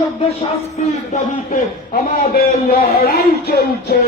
ধর্ষকদের শাস্তির দাবিতে আমাদের লড়াই চলছে।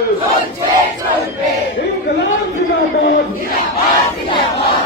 ইনকলাব জিন্দাবাদ,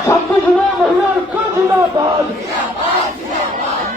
ছাত্র যুবা মহিলার জিন্দাবাদ,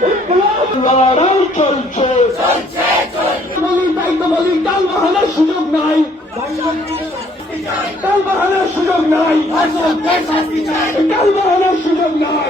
ইনকলাব লড়াই চলছে। বলি তাই তো বলি, কাল বাহানার সুযোগ নাই, কাল বাহানার সুযোগ নাই, কাল বাহানার সুযোগ নাই,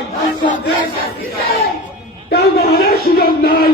কাল বাহানার সুযোগ নাই।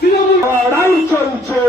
তৃণমূল লড়াই চলছে,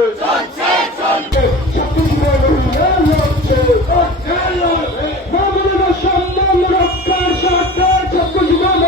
সম্মান রক্ষার স্বার্থে ছাত্র জীবন,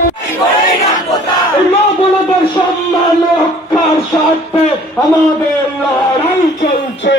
মা বোনদের সম্মান রক্ষার স্বার্থে আমাদের লড়াই চলছে।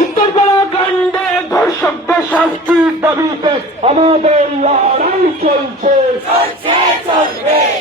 উত্তরপাড়া কাণ্ডে ধর্ষকদের শাস্তির দাবিতে আমাদের লড়াই চলছে।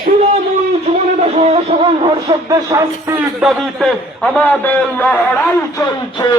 তৃণমূল যুবনেতা সহ সকল ধর্ষকদের শাস্তির দাবিতে আমাদের লড়াই চলছে।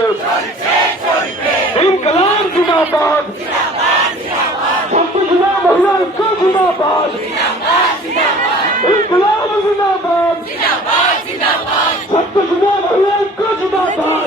ইনকলাব জিন্দাবাদ, ছাত্র যুবা মহিলার জিন্দাবাদ, ইনকলাব জিন্দাবাদ, ছাত্র যুবা মহিলার জিন্দাবাদ।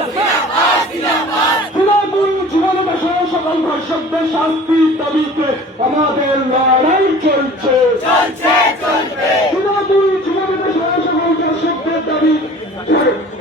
তৃণমূল যুবনেতা সহ সকল ধর্ষকদের শাস্তির দাবিতে আমাদের লড়াই চলছে। তৃণমূল যুবনেতা সহ সকল ধর্ষকদের দাবি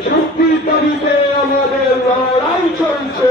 শাস্তির দাবিতে আমাদের লড়াই চলছে।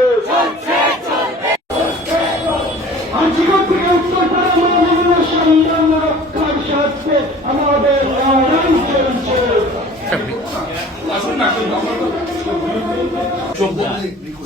আজীবন থেকে উত্তরপাড়া মহানগরের সম্মান রক্ষার স্বার্থে আমাদের লড়াই চলছে।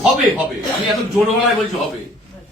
হবে হবে, আমি এত জোর গলায় বলছি হবে।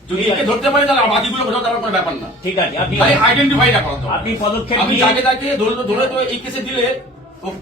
যদি একে ধরতে পারি তাহলে বাকিগুলো বোঝাও, তার কোনো ব্যাপার না। ঠিক আছে, আপনি আইডেন্টিফাই না করা, আপনি পদক্ষেপ আমি নিয়ে- যাকে তাকে ধরে তো এই কেসে দিলে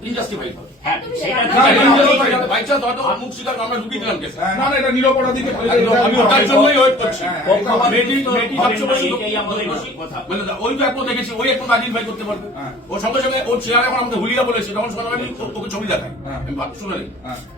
ইনজাস্টিফাইড হবে। হ্যাঁ, সেটা বাই চান্স হয়তো মুখ স্বীকার আমরা ঢুকিয়ে দিলাম কেসে। না না, এটা নিরপরাধীকে আমি ওটার জন্যই ওয়েট করছি। এটাই আমাদের বেশি কথা। ওই তো একটু দেখেছি, ওই একটু আইডেন্টিফাই করতে পারবে। ওর সঙ্গে সঙ্গে ওর চেয়ার এখন আমাদের হুলিয়া বলেছে, যখন শোনা আমি ওকে ছবি দেখাই, আমি শুনে নেই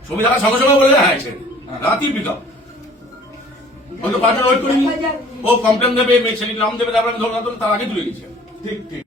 ছবি দেখার সঙ্গে সঙ্গে বলে হ্যাঁ সে রাতেই পিক আপ। হয়তো পাঁচটা ওয়েট করিনি, ও কমপ্লেন দেবে, মেয়ে ছেলের নাম দেবে, তারপরে আমি ধরে তার আগে তুলে গেছি। ঠিক ঠিক।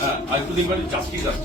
হ্যাঁ, আর একটু দেখবেন জাস্টিস আছে।